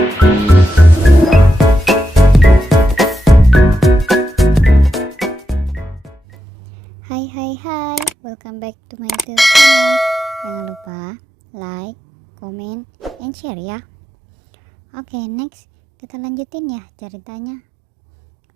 Hai, welcome back to my YouTube channel. Jangan lupa like, comment, and share ya. Oke, next kita lanjutin ya ceritanya.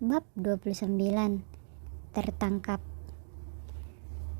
Bab 29, tertangkap.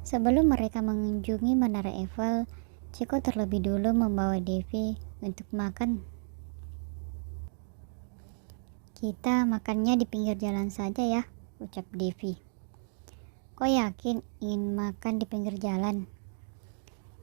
Sebelum mereka mengunjungi Menara Eiffel, Chico terlebih dulu membawa Devi untuk makan. Kita makannya di pinggir jalan saja ya, ucap Devi. Kok yakin ingin makan di pinggir jalan?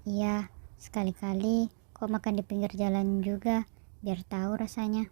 Iya, sekali-kali kok makan di pinggir jalan juga, biar tahu rasanya.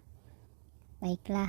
Baiklah.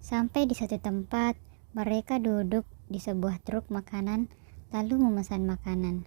Sampai di satu tempat, mereka duduk di sebuah truk makanan, lalu memesan makanan.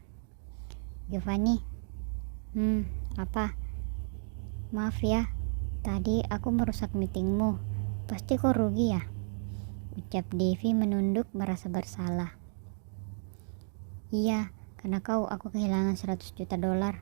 Giovanni, apa? Maaf ya, tadi aku merusak meetingmu. Pasti kau rugi ya? Ucap Devi menunduk merasa bersalah. Iya, karena aku kehilangan 100 juta dolar,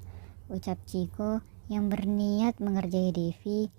ucap Chico yang berniat mengerjai Devi,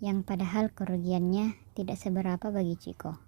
yang padahal kerugiannya tidak seberapa bagi Chico.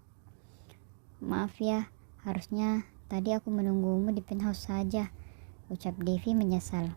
Maaf ya, harusnya tadi aku menunggumu di penthouse saja, ucap Devi menyesal.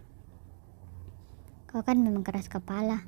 Kau kan memang keras kepala.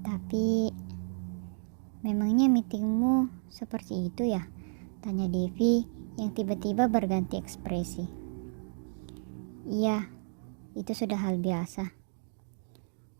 Tapi memangnya meetingmu seperti itu ya? Tanya Devi yang tiba-tiba berganti ekspresi. Iya, itu sudah hal biasa.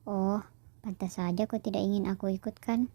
Oh, pantas saja kau tidak ingin aku ikut kan?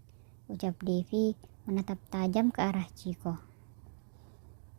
Ucap Devi menatap tajam ke arah Chico.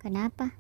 Kenapa?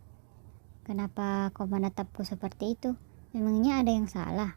Kenapa kau menatapku seperti itu? Memangnya ada yang salah?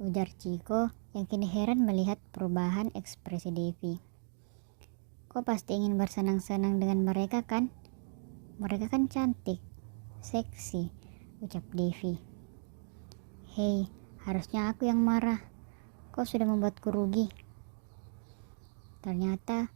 Ujar Chico yang kini heran melihat perubahan ekspresi Devi. Kau pasti ingin bersenang-senang dengan mereka kan? Mereka kan cantik, seksi, ucap Devi. Hei, harusnya aku yang marah. Kau sudah membuatku rugi. Ternyata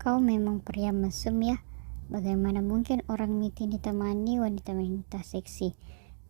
kau memang pria mesum ya. Bagaimana mungkin orang meeting ditemani wanita-wanita seksi?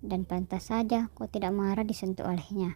Dan pantas saja kau tidak marah disentuh olehnya,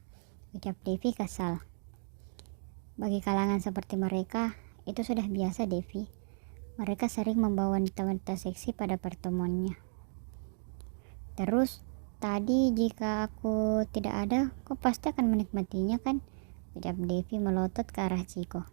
ucap Devi kesal. Bagi kalangan seperti mereka, itu sudah biasa Devi. Mereka sering membawa wanita-wanita seksi pada pertemuannya. Terus, tadi jika aku tidak ada, kau pasti akan menikmatinya kan? Ucap Devi melotot ke arah Chico.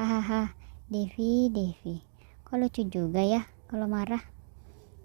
Hahaha, Devi, kau lucu juga ya kalau marah.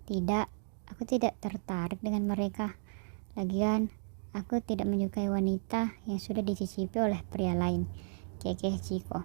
Tidak, aku tidak tertarik dengan mereka. Lagian, aku tidak menyukai wanita yang sudah dicicipi oleh pria lain, kekeh Chico.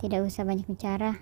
Tidak usah banyak bicara.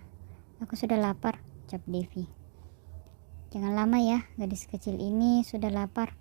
Aku sudah lapar, ucap Devi. Jangan lama ya, gadis kecil ini sudah lapar,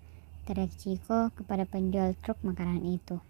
teriak Chico kepada penjual truk makanan itu.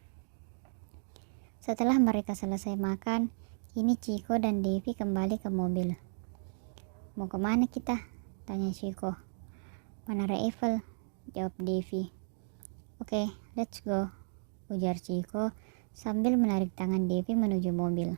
Setelah mereka selesai makan, kini Chico dan Devi kembali ke mobil. Mau kemana kita? Tanya Chico. Menara Eiffel, jawab Devi. Oke, let's go, ujar Chico sambil menarik tangan Devi menuju mobil.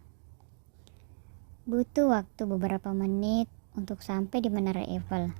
Butuh waktu beberapa menit untuk sampai di Menara Eiffel.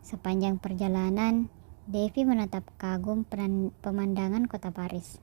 Sepanjang perjalanan, Devi menatap kagum pemandangan kota Paris.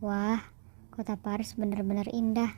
Wah, kota Paris benar-benar indah,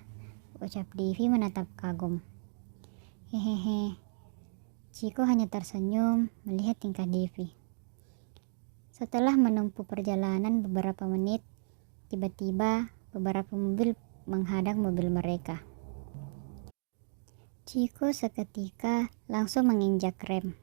ucap Devi menatap kagum. Hehehe. Chico hanya tersenyum melihat tingkah Devi. Setelah menempuh perjalanan beberapa menit, tiba-tiba beberapa mobil menghadang mobil mereka. Chico seketika langsung menginjak rem.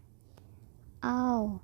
Au,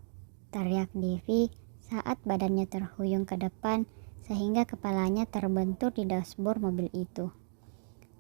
teriak Devi saat badannya terhuyung ke depan sehingga kepalanya terbentur di dashboard mobil itu.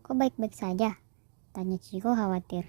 Kok baik-baik saja? Tanya Chico khawatir.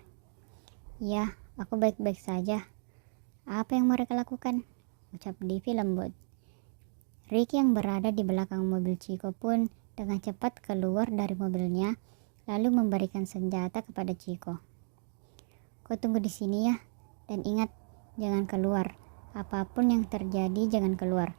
Ya, aku baik-baik saja. Apa yang mereka lakukan? Ucap Devi lembut. Ricky yang berada di belakang mobil Chico pun dengan cepat keluar dari mobilnya, lalu memberikan senjata kepada Chico. Kau tunggu di sini ya, dan ingat, jangan keluar. Apapun yang terjadi, jangan keluar.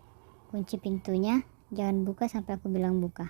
Kunci pintunya, jangan buka sampai aku bilang buka.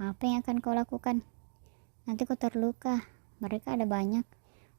Apa yang akan kau lakukan? Nanti kau terluka, mereka ada banyak,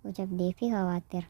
ucap Devi khawatir.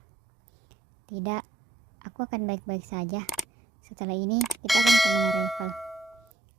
Tidak, aku akan baik-baik saja. Setelah ini, kita akan ke Menara Eiffel.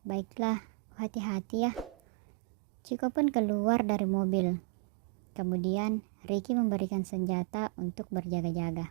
Baiklah, hati-hati ya." Chiko pun keluar dari mobil. Kemudian Ricky memberikan senjata untuk berjaga-jaga.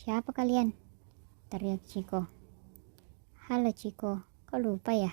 "Siapa kalian?" teriak Chiko. "Halo Chiko, kok lupa ya?"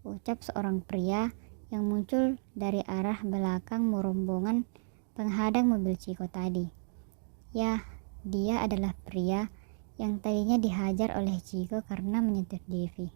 ucap seorang pria yang muncul dari arah belakang rombongan penghadang mobil Chiko tadi. Ya, dia adalah pria yang tadinya dihajar oleh Chiko karena menyentuh Devi.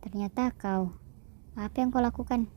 "Ternyata kau. Apa yang kau lakukan?"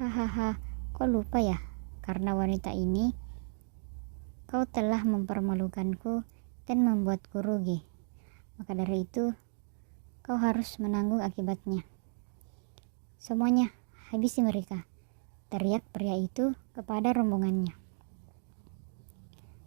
"Hahaha, kok lupa ya? Karena wanita ini, kau telah mempermalukanku dan membuatku rugi. Maka dari itu, kau harus menanggung akibatnya. Semuanya, habisi mereka," teriak pria itu kepada rombongannya.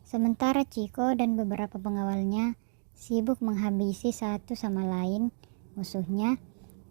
Sementara Chiko dan beberapa pengawalnya sibuk menghabisi satu sama lain musuhnya,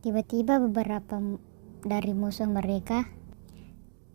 tiba-tiba beberapa dari musuh mereka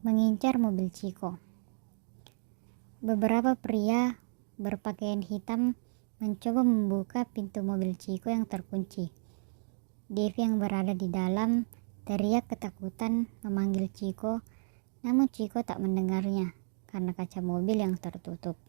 mengincar mobil Chiko. Beberapa pria berpakaian hitam mencoba membuka pintu mobil Chiko yang terkunci. Devi yang berada di dalam teriak ketakutan memanggil Chiko, namun Chiko tak mendengarnya karena kaca mobil yang tertutup.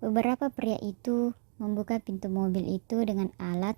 Beberapa pria itu membuka pintu mobil itu dengan alat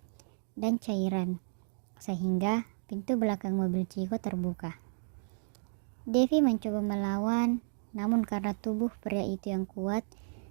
dan cairan, sehingga pintu belakang mobil Chiko terbuka. Devi mencoba melawan, namun karena tubuh pria itu yang kuat,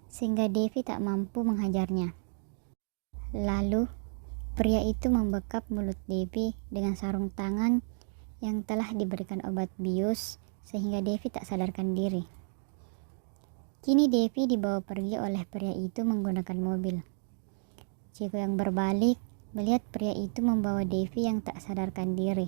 sehingga Devi tak mampu menghajarnya. Lalu, pria itu membekap mulut Devi dengan sarung tangan yang telah diberikan obat bius, sehingga Devi tak sadarkan diri. Kini Devi dibawa pergi oleh pria itu menggunakan mobil. Chiko yang berbalik melihat pria itu membawa Devi yang tak sadarkan diri.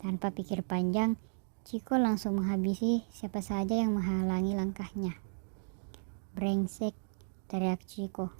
Tanpa pikir panjang, Chiko langsung menghabisi siapa saja yang menghalangi langkahnya. "Brengsek," teriak Chiko.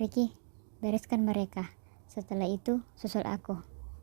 "Ricky, bereskan mereka. Setelah itu susul aku,"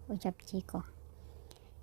ucap Chiko.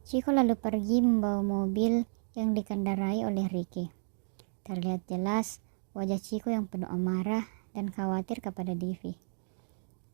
Chiko lalu pergi membawa mobil yang dikendarai oleh Ricky. Terlihat jelas wajah Chiko yang penuh amarah dan khawatir kepada Devi.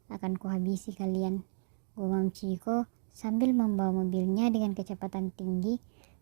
"Akan kuhabisi kalian," gumam Chiko sambil membawa mobilnya dengan kecepatan tinggi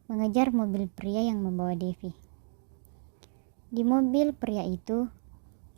mengejar mobil pria yang membawa Devi. Di mobil pria itu,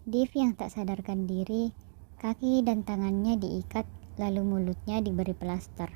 Devi yang tak sadarkan diri, kaki dan tangannya diikat lalu mulutnya diberi plaster.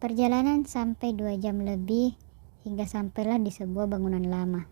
Perjalanan sampai 2 jam lebih hingga sampailah di sebuah bangunan lama.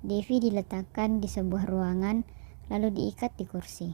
Devi diletakkan di sebuah ruangan lalu diikat di kursi.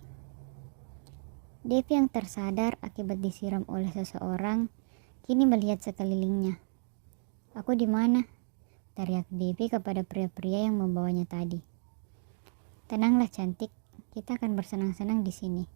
Devi yang tersadar akibat disiram oleh seseorang kini melihat sekelilingnya. "Aku di mana?" teriak Devi kepada pria-pria yang membawanya tadi. "Tenanglah cantik, kita akan bersenang-senang di sini,"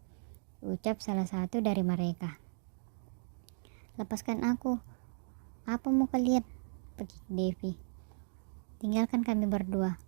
ucap salah satu dari mereka. "Lepaskan aku. Apa mau kalian?" pekik Devi. "Tinggalkan kami berdua,"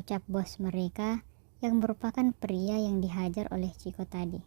ucap bos mereka yang merupakan pria yang dihajar oleh Chiko tadi.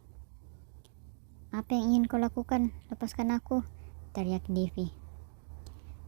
"Apa yang ingin kau lakukan? Lepaskan aku," teriak Devi.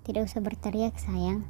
"Tidak usah berteriak sayang,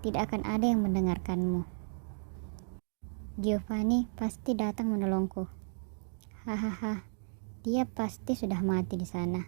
tidak akan ada yang mendengarkanmu. Giovanni pasti datang menolongku. Hahaha, dia pasti sudah mati di sana.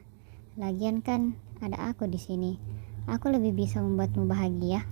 Lagian kan ada aku di sini. Aku lebih bisa membuatmu bahagia,"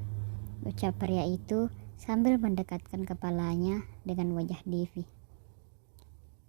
ucap pria itu sambil mendekatkan kepalanya dengan wajah Devi.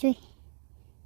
"Cuy,"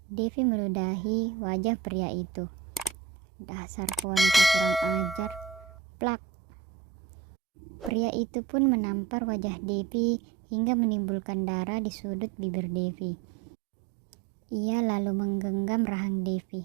Devi meludahi wajah pria itu. "Dasar wanita kurang ajar." Plak. Pria itu pun menampar wajah Devi hingga menimbulkan darah di sudut bibir Devi. Ia lalu menggenggam rahang Devi.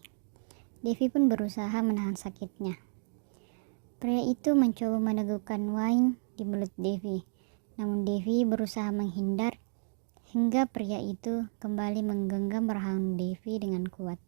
Devi pun berusaha menahan sakitnya. Pria itu mencoba meneguhkan wine di mulut Devi, namun Devi berusaha menghindar hingga pria itu kembali menggenggam rahang Devi dengan kuat.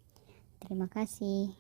Terima kasih.